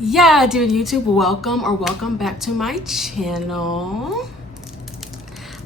Yeah, dude, YouTube, welcome back to my channel.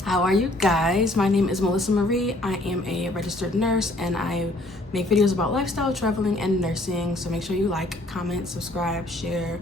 How are you guys? My name is MelisaMarie. I am a registered nurse and I make videos about lifestyle, traveling, and nursing. So make sure you like, comment, subscribe, share,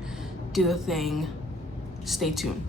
do the thing. Stay tuned.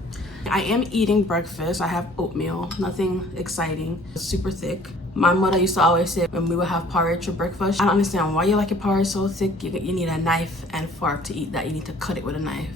I am eating breakfast. I have oatmeal, nothing exciting, super thick. My mother used to always say when we would have porridge for breakfast, I don't understand why you like your porridge so thick. You need a knife and fork to eat that. You need to cut it with a knife.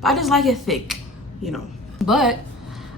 But I just like it thick, you know. But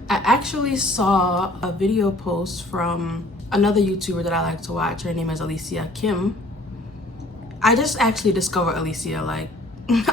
I actually saw a video post from another YouTuber that I like to watch. Her name is Alicia Kim. I just actually discovered Alicia like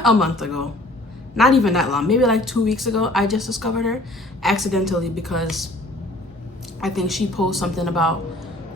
a month ago. Not even that long, maybe like 2 weeks ago. I just discovered her accidentally because I think she posted something about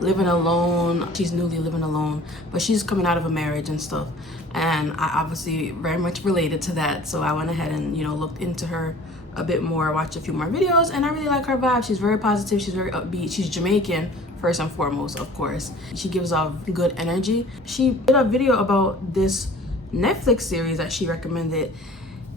living alone. She's newly living alone, but she's coming out of a marriage and stuff, and I obviously very much related to that. So I went ahead and looked into her a bit more, watched a few more videos, and I really like her vibe. She's very positive, she's very upbeat, she's Jamaican first and foremost, of course. She gives off good energy. She did a video about this Netflix series that she recommended,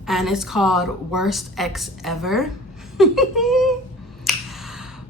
and it's called Worst Ex Ever.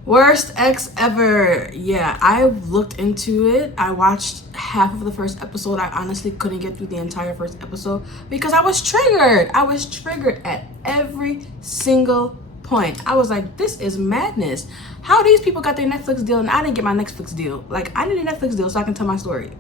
Worst ex ever. Yeah, I looked into it. I watched half of the first episode. I honestly couldn't get through the entire first episode because I was triggered. I was triggered at every single point. I was like, this is madness. How these people got their Netflix deal and I didn't get my Netflix deal? Like, I need a Netflix deal so I can tell my story.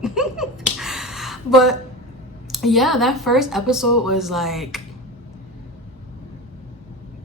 But yeah, that first episode was like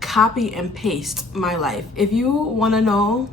copy and paste my life. If you want to know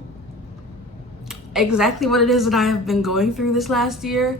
exactly what it is that I have been going through this last year,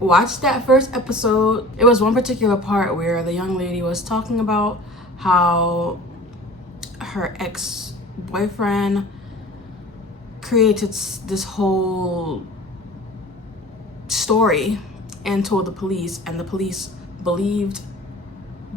watch that first episode. It was one particular part where the young lady was talking about how her ex-boyfriend created this whole story and told the police, and the police believed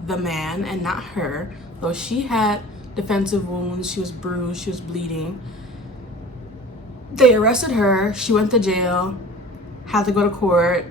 the man and not her. Though she had defensive wounds, she was bruised, she was bleeding. They arrested her, she went to jail, had to go to court,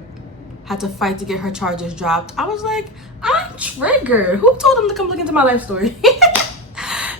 had to fight to get her charges dropped. I was like, I'm triggered. Who told them to come look into my life story?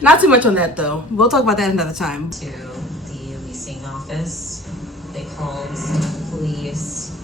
Not too much on that though. We'll talk about that another time. To the leasing office, they called the police.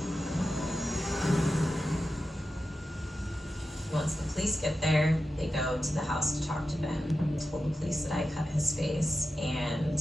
Once the police get there, they go to the house to talk to Ben. I told the police that I cut his face and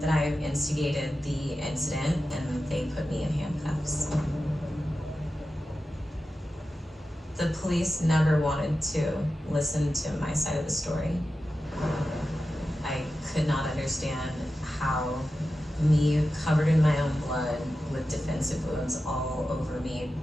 that I instigated the incident, and they put me in handcuffs. The police never wanted to listen to my side of the story. I could not understand how me covered in my own blood with defensive wounds all over me,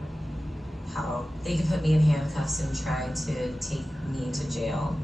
how they could put me in handcuffs and try to take me to jail.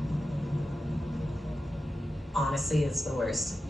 Honestly, it's the worst,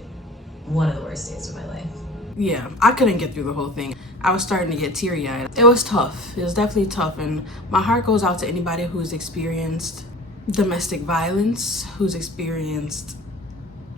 one of the worst days of my life. Yeah, I couldn't get through the whole thing. I was starting to get teary-eyed. It was tough. It was definitely tough, and my heart goes out to anybody who's experienced domestic violence, who's experienced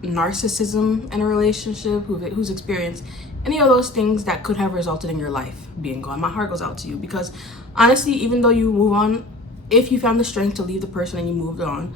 narcissism in a relationship, who's experienced any of those things that could have resulted in your life being gone. My heart goes out to you because honestly, even though you move on, if you found the strength to leave the person and you moved on,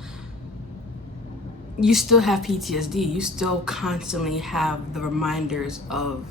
you still have PTSD. You still constantly have the reminders of,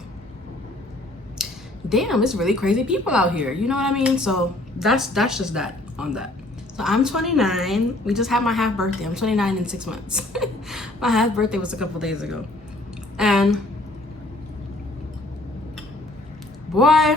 damn, it's really crazy people out here. You know what I mean? So that's just that on that. So I'm 29. We just had my half birthday. I'm 29 in 6 months. My half birthday was a couple days ago. And boy,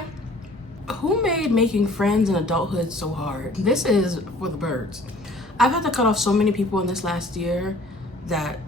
who made making friends in adulthood so hard? This is for the birds. I've had to cut off so many people in this last year that,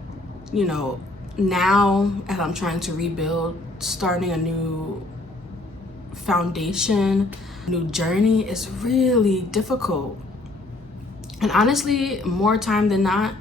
now as I'm trying to rebuild, starting a new foundation, new journey is really difficult. And honestly, more time than not,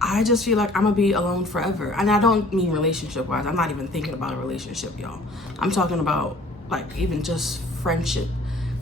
I just feel like I'm gonna be alone forever. And I don't mean relationship wise. I'm not even thinking about a relationship, y'all. I'm talking about like even just friendship,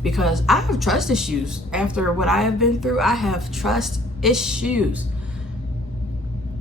because I have trust issues. After what I have been through, I have trust issues,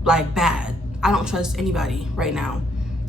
like bad. I don't trust anybody right now,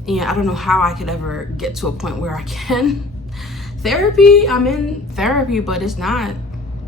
and I don't know how I could ever get to a point where I can. Therapy, I'm in therapy, but it's not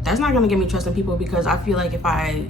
that's not gonna get me trusting people, because I feel like if I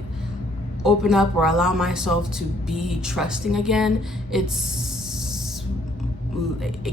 open up or allow myself to be trusting again, it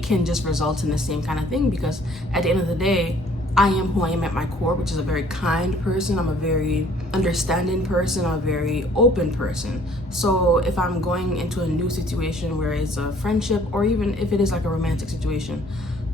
can just result in the same kind of thing. Because at the end of the day, I am who I am at my core, which is a very kind person. I'm a very understanding person. I'm a very open person. So if I'm going into a new situation where it's a friendship, or even if it is like a romantic situation,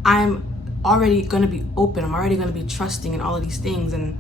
I'm already gonna be open. I'm already gonna be trusting in all of these things, and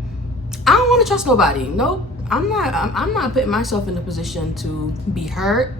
I don't want to trust nobody. Nope. I'm not putting myself in a position to be hurt.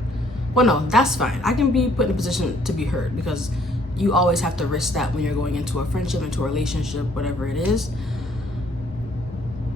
Well, no, that's fine. I can be put in a position to be hurt, because you always have to risk that when you're going into a friendship, into a relationship, whatever it is.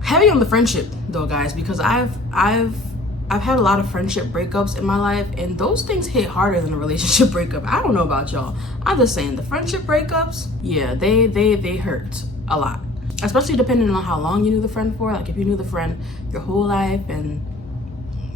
Heavy on the friendship though, guys, because I've had a lot of friendship breakups in my life, and those things hit harder than a relationship breakup. I don't know about y'all. I'm just saying, the friendship breakups, yeah, they hurt a lot. Especially depending on how long you knew the friend for. Like if you knew the friend your whole life, and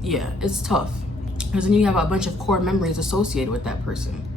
yeah, it's tough, because then you have a bunch of core memories associated with that person.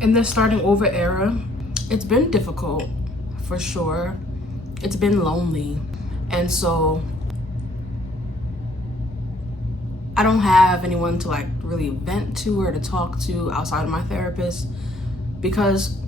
In this starting over era, it's been difficult for sure. It's been lonely. And so I don't have anyone to like really vent to or to talk to outside of my therapist, because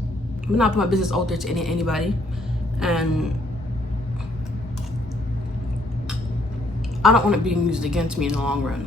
I'm not putting my business out there to anybody. And I don't want it being used against me in the long run,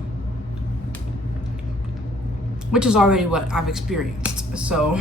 which is already what I've experienced. So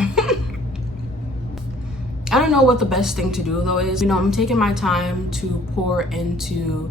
I don't know what the best thing to do though is. You know, I'm taking my time to pour into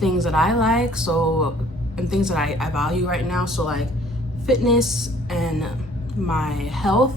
things that I like, so, and things that I value right now. So like fitness and my health,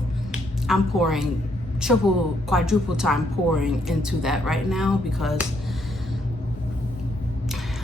I'm pouring triple, quadruple time pouring into that right now, because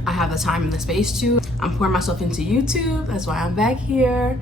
I have the time and the space to. I'm pouring myself into YouTube. That's why I'm back here,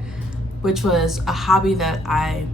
which was a hobby that I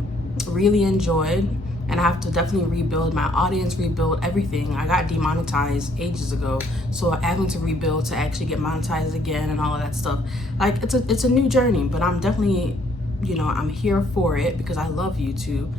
really enjoyed, and I have to definitely rebuild my audience, rebuild everything. I got demonetized ages ago, so having to rebuild to actually get monetized again and all of that stuff, like it's a new journey. But I'm definitely, you know, I'm here for it because I love YouTube.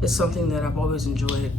It's something that I've always enjoyed.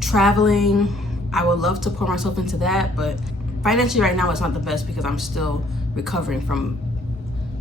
Traveling, I would love to pour myself into that, but financially right now it's not the best, because I'm still recovering from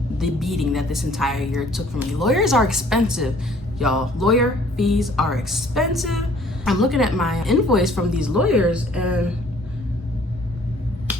the beating that this entire year took from me. Lawyers are expensive, y'all. Lawyer fees are expensive. I'm looking at my invoice from these lawyers, and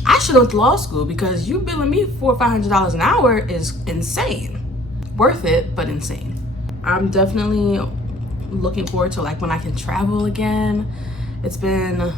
I should have went to law school, because you billing me $400 or $500 an hour is insane. Worth it, but insane. I'm definitely looking forward to like when I can travel again. It's been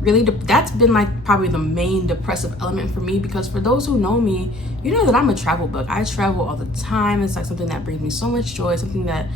really, that's been like probably the main depressive element for me, because for those who know me, you know that I'm a travel bug. I travel all the time. It's like something that brings me so much joy, something that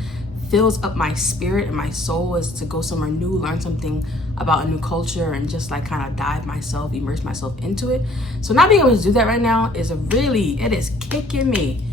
fills up my spirit and my soul, is to go somewhere new, learn something about a new culture, and just like kind of immerse myself into it. So not being able to do that right now is it is kicking me.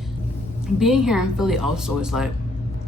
Being here in Philly also is like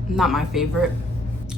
not my favorite.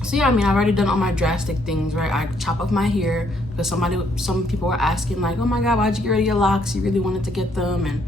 So yeah, I mean, I've already done all my drastic things, right? I chop off my hair, because some people were asking like, oh my God, why'd you get rid of your locks? You really wanted to get them, and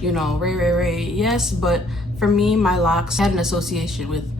you know, Ray. Yes, but for me, my locks had an association with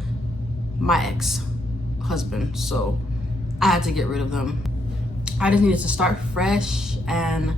my ex-husband, so I had to get rid of them. I just needed to start fresh and,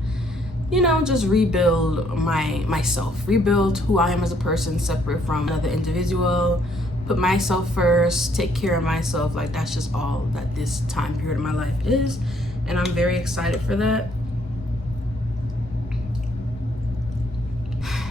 you know, just rebuild myself, rebuild who I am as a person, separate from another individual. Put myself first, take care of myself. Like that's just all that this time period of my life is, and I'm very excited for that.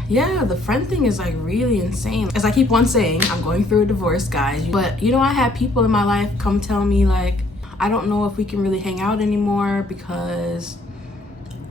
Yeah, the friend thing is like really insane. As I keep on saying, I'm going through a divorce, guys, but you know, I had people in my life come tell me like, I don't know if we can really hang out anymore because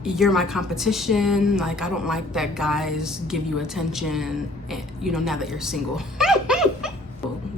you're my competition. Like I don't like that guys give you attention, and you know, now that you're single.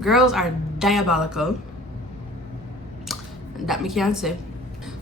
Girls are diabolical. That me can't say.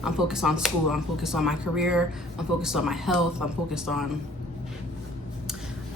I'm focused on school. I'm focused on my career. I'm focused on my health. I'm focused on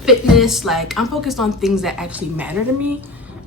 fitness. Like I'm focused on things that actually matter to me.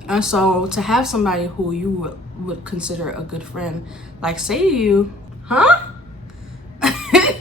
And so to have somebody who you would consider a good friend, like say to you, huh?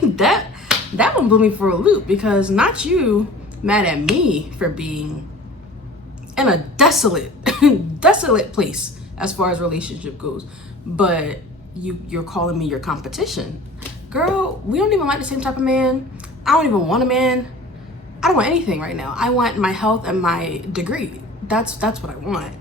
that one blew me for a loop, because not you mad at me for being in a desolate place as far as relationship goes, but you're calling me your competition. girl, we don't even like the same type of man. I don't even want a man. I don't want anything right now. I want my health and my degree. That's what I want.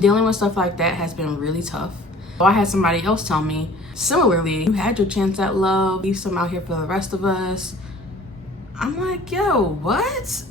Dealing with stuff like that has been really tough. I had somebody else tell me, similarly, you had your chance at love, leave some out here for the rest of us. I'm like, yo, what?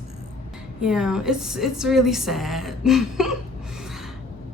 Yeah, it's really sad.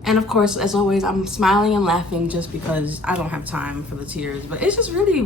And of course, as always, I'm smiling and laughing just because I don't have time for the tears. But it's really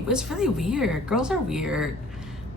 weird. Girls are weird.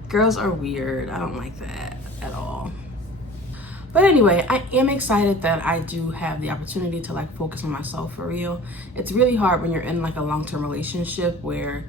Girls are weird. I don't like that at all. But anyway, I am excited that I do have the opportunity to like focus on myself for real. It's really hard when you're in like a long-term relationship where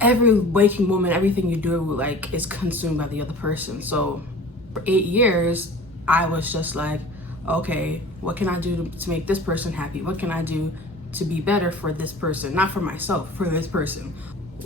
every waking moment, everything you do like is consumed by the other person. So for 8 years, I was just like, okay, what can I do to make this person happy? What can I do to be better for this person? Not for myself, for this person.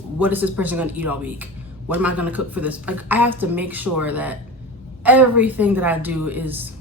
What is this person gonna eat all week? What am I gonna cook for this? Like, I have to make sure that everything that I do is,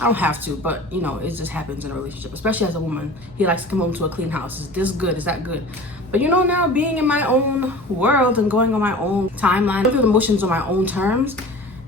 I don't have to, but you know, it just happens in a relationship, especially as a woman. He likes to come home to a clean house. Is this good? Is that good? But you know, now being in my own world and going on my own timeline, going through the motions on my own terms,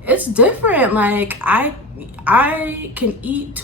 it's different. Like I can eat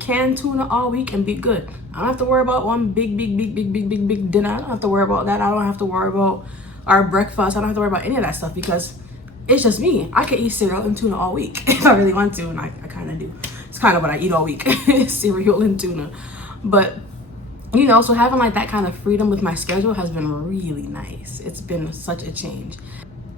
canned tuna all week and be good. I don't have to worry about one big dinner. I don't have to worry about that. I don't have to worry about our breakfast. I don't have to worry about any of that stuff because it's just me. I can eat cereal and tuna all week if I really want to, and I kind of do. It's kind of what I eat all week, cereal and tuna. But you know, so having like that kind of freedom with my schedule has been really nice. It's been such a change.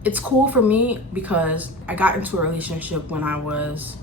It's cool for me because I got into a relationship when I was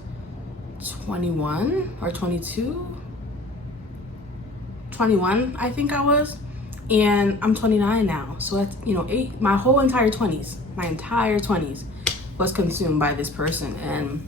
21 or 22. 21, I think I was. And I'm 29 now. So that's, you know, my entire 20s was consumed by this person. And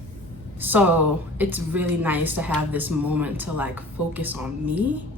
so it's really nice to have this moment to like focus on me,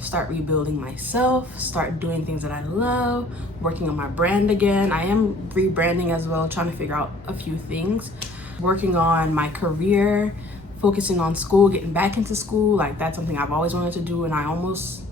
start rebuilding myself, start doing things that I love, working on my brand again. I am rebranding as well, trying to figure out a few things, working on my career, focusing on school, getting back into school. Like that's something I've always wanted to do, and I almost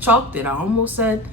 chalked it. I almost said,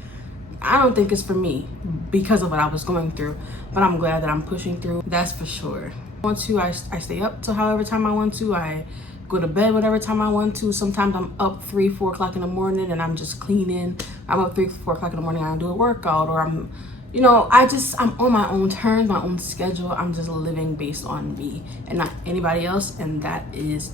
I don't think it's for me because of what I was going through, but I'm glad that I'm pushing through. That's for sure. I stay up till however time I want to. I go to bed whatever time I want to. Sometimes I'm up 3-4 o'clock in the morning and I'm just cleaning. I'm up 3-4 o'clock in the morning and I do a workout, or I'm on my own terms, my own schedule. I'm just living based on me and not anybody else, and that is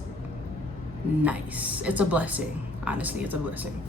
nice. It's a blessing. Honestly, it's a blessing.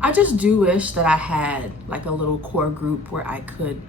I just do wish that I had like a little core group where I could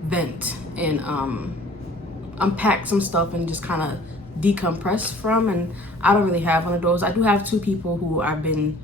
vent and unpack some stuff and just kind of decompress from, and I don't really have one of those. I do have 2 people who I've been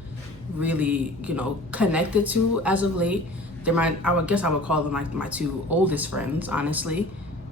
really, you know, connected to as of late. I guess I would call them like my 2 oldest friends, honestly.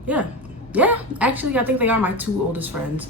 Yeah, actually I think they are my 2 oldest friends.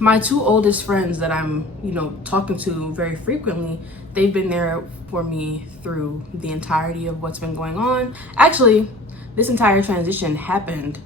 My 2 oldest friends that I'm, you know, talking to very frequently, they've been there for me through the entirety of what's been going on. Actually, this entire transition happened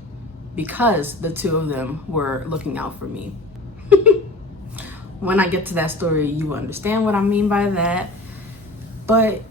because the 2 of them were looking out for me. When I get to that story, you will understand what I mean by that. But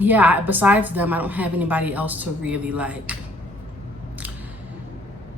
yeah, besides them, I don't have anybody else to really like,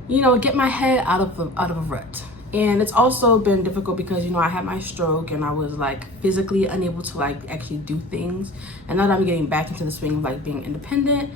you know, get my head out of a rut. And it's also been difficult because, you know, I had my stroke and I was like physically unable to like actually do things. And now that I'm getting back into the swing of like being independent,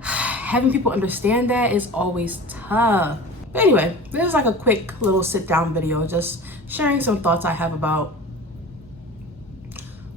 having people understand that is always tough. But anyway, this is like a quick little sit down video, just sharing some thoughts I have about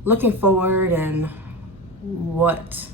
looking forward and what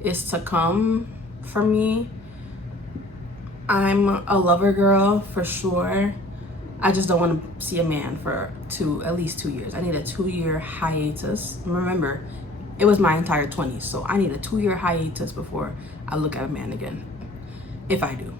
is to come for me. I'm a lover girl for sure. I just don't want to see a man for at least 2 years. I need a 2-year hiatus. Remember, it was my entire 20s, so I need a 2-year hiatus before I look at a man again. If I do.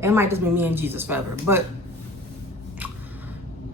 It might just be me and Jesus forever. But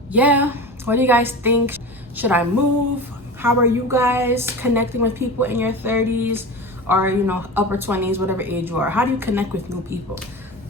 yeah, what do you guys think? Should I move? How are you guys connecting with people in your 30s or, you know, upper 20s, whatever age you are? How do you connect with new people?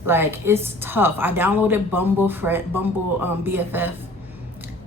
Like, it's tough. I downloaded Bumble BFF,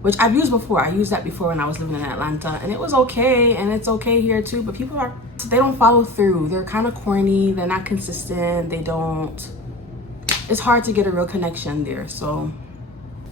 which I've used before. I used that before when I was living in Atlanta, and it was okay, and it's okay here too. But people are they don't follow through. They're kind of corny. They're not consistent. They don't, it's hard to get a real connection there. So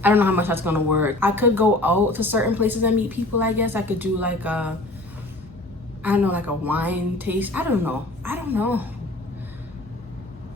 I don't know how much that's gonna work. I could go out to certain places and meet people, I guess. I could do like a, I don't know, like a wine taste. I don't know.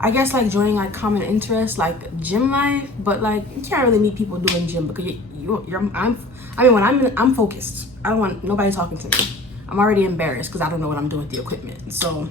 I guess like joining like common interests, like gym life, but like you can't really meet people doing gym because I'm focused. I don't want nobody talking to me. I'm already embarrassed because I don't know what I'm doing with the equipment. So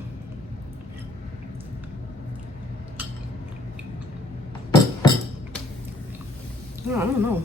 I don't know.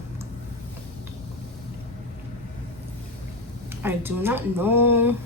I do not know.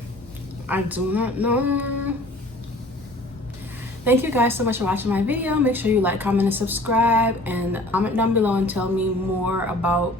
Thank you guys so much for watching my video. Make sure you like, comment, and subscribe, and comment down below and tell me more about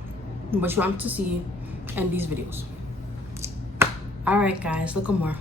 what you want to see in these videos. All right, guys, look more.